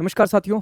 नमस्कार साथियों।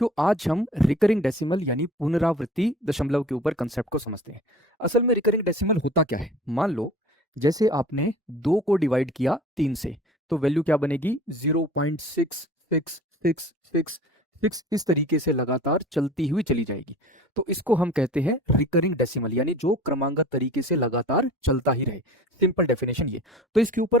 आज हम रिकरिंग डेसिमल यानी पुनरावृत्ति दशमलव के ऊपर कंसेप्ट को समझते हैं। असल में रिकरिंग डेसिमल होता क्या है? मान लो जैसे आपने 2 को डिवाइड किया 3 से, तो वैल्यू क्या बनेगी? 0.666666 इस तरीके से लगातार चलती हुई चली जाएगी। तो इसको हम कहते हैं रिकरिंग डेसिमल, यानी जो क्रमांगत तरीके से लगातार चलता ही रहे। सिंपल डेफिनेशन ये। तो इसके ऊपर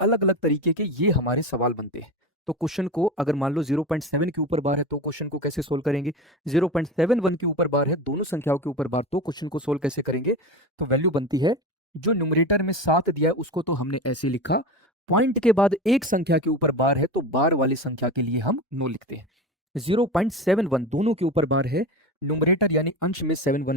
अलग अलग तरीके के ये हमारे सवाल बनते हैं। तो क्वेश्चन को अगर मान लो 0.7 के ऊपर बार है तो क्वेश्चन को कैसे सोल्व करेंगे? 0.71 के ऊपर बार है, दोनों संख्याओं के ऊपर बार, तो क्वेश्चन को सोल्व कैसे करेंगे? तो वैल्यू बनती है, जो न्यूमरेटर में 7 दिया है उसको तो हमने ऐसे लिखा, पॉइंट के बाद एक संख्या के ऊपर बार है तो बार वाली संख्या के लिए हम नो लिखते हैं। 0.71 दोनों के ऊपर बार है, न्यूमरेटर यानी अंश में 71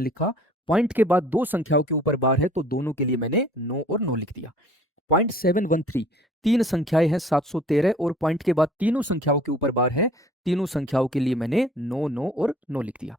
लिखा, पॉइंट के बाद दो संख्याओं के ऊपर बार है तो दोनों के लिए मैंने नो और नो लिख दिया। 0.713 तीन संख्याएं हैं 713 और पॉइंट के बाद तीनों संख्याओं के ऊपर बार है, तीनों संख्याओं के लिए मैंने नो नो और नो लिख दिया।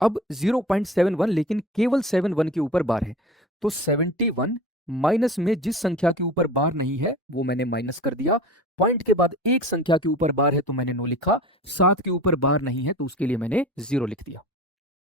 अब 0.71 लेकिन केवल 71 के ऊपर बार है, तो 71 माइनस में जिस संख्या के ऊपर बार नहीं है वो मैंने माइनस कर दिया। पॉइंट के बाद एक संख्या के ऊपर बार है तो मैंने नो लिखा, 7 के ऊपर बार नहीं है तो उसके लिए मैंने 0 लिख दिया।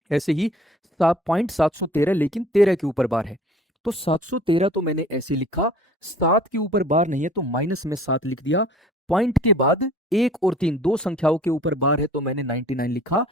ऐसे ही 713 लेकिन 13 के ऊपर बार है, तो 713 तो मैंने ऐसे लिखा, 7 के ऊपर बार नहीं है तो माइनस में 7 लिख दिया। पॉइंट के बाद एक और तीन दो संख्याओं के ऊपर बार है तो मैंने 99 लिखा,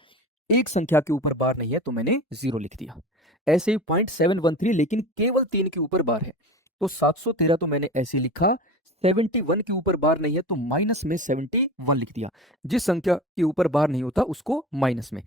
एक संख्या के ऊपर बार नहीं है तो मैंने 0 लिख दिया। ऐसे ही 0.713 लेकिन केवल तीन के ऊपर बार है, तो 713 तो मैंने ऐसे लिखा, 71 के ऊपर बार नहीं है तो माइनस में 71 लिख दिया। जिस संख्या के ऊपर बार नहीं होता उसको माइनस में।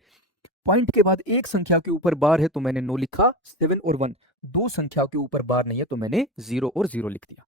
पॉइंट के बाद एक संख्या के ऊपर बार है तो मैंने नो लिखा, 7 और 1 दो संख्याओं के ऊपर बार नहीं है तो मैंने 0 और 0 लिख दिया।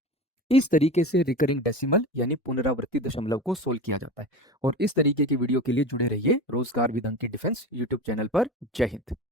इस तरीके से रिकरिंग डेसिमल यानी पुनरावृत्ति दशमलव को सोल्व किया जाता है। और इस तरीके की वीडियो के लिए जुड़े रहिए रोजगार with Ankit defence YouTube channel पर। जय हिंद।